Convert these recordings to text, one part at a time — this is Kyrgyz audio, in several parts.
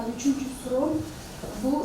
Анан үчүнчү суроо бул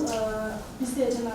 бизде жана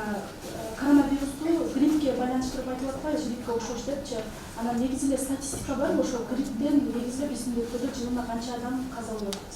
коронавирусту гриппке байланыштырып айтылып атпайбы, гриппке окшош депчи. Анан негизи эле статистика барбы ошо грипптен негизи эле биздин өлкөдө жылына канча адам каза болот?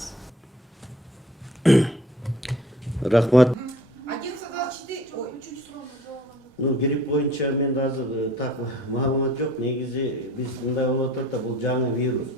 Рахмат. 11.24. Ой, Үчүнчү суроону жооп алгам. Ну, грипп боюнча менде азыр так маалымат жок. Негизи биз мындай болуп атат да, бул жаңы вирус.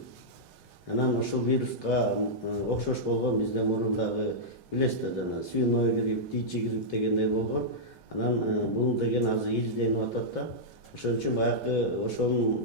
Анан ушул вируска окшош болгон бизде мурун дагы билесиздер, жана свиной грипп, птичий грипп дегендей болгон. Анан бул деген азыр изилденип атат да. Ошон үчүн ошонун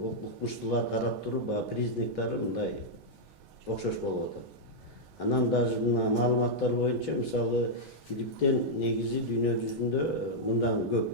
укмуштуулар карап туруп, признактары мындай окшош болуп атат. Анан даже мына маалыматтар боюнча, мисалы, грипптен негизи дүйнө жүзүндө мындан көп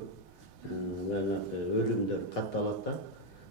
өлүмдөр катталат да.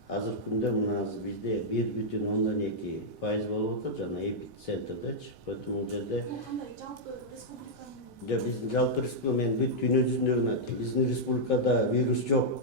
Азыркы күндө мына бизде 1,2% болуп атат, жана эпицентрдечи. Поэтому бул жерде Бул кандай жалпы республиканын? биздин жалпы республика, мен бүт дүйнө жүзүндөгүн айтайын. Биздин республикада вирус жок,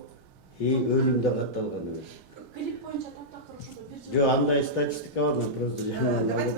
өлүм да катталган эмес. Грипп боюнча таптакыр ошондой бир жыл. Жок, андай статистика бар, мен просто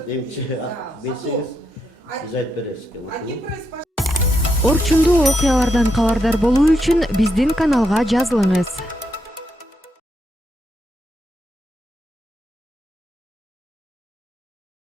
эмчи берсеңиз биз айтып беребиз. 1%. Орчундуу окуялардан кабардар болуу үчүн биздин каналга жазылыңыз.